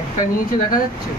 একটা নিচে দেখা যাচ্ছে,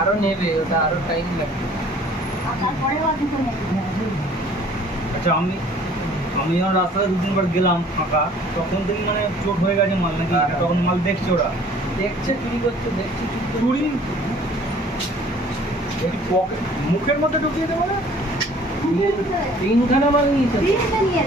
আরো নেবে, ওটা আরো টাইম লাগবে। আচ্ছা, আমি যখন রাস্তায় দুদিনবার গেলাম ফাঁকা, তখন থেকে মানে চোট হয়ে গেছে মাল নাকি? তখন মাল দেখছে, ওরা দেখছে চুরি করছে, দেখছি চুরি মুখের মধ্যে ঢুকিয়ে দেবো না? তিনখানা মাল নিয়েছে।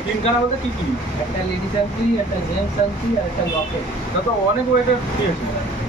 তিনখানা বলতে কি কি? একটা লেডিস আংটি, একটা জেন্টস আংটি আর একটা লকেট। তা তো অনেক ওয়েটের নিয়েছে।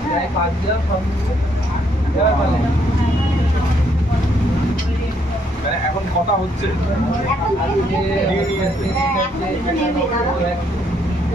প্রায় 5 গ্রাম সব মিলিয়ে। এখন কথা হচ্ছে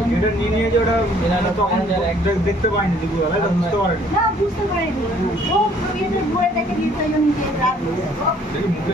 যেটা নিয়ে নিয়েছে ওটা তখন দেখতে পাইনি, দুপুরবেলায় বুঝতে পারেনি। দেখি মুখে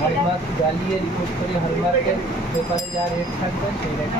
হলমার্ক জ্বালিয়ে রিপোর্ট করে হলমার্কের পেপারে যা রেট থাকবে সেই রেট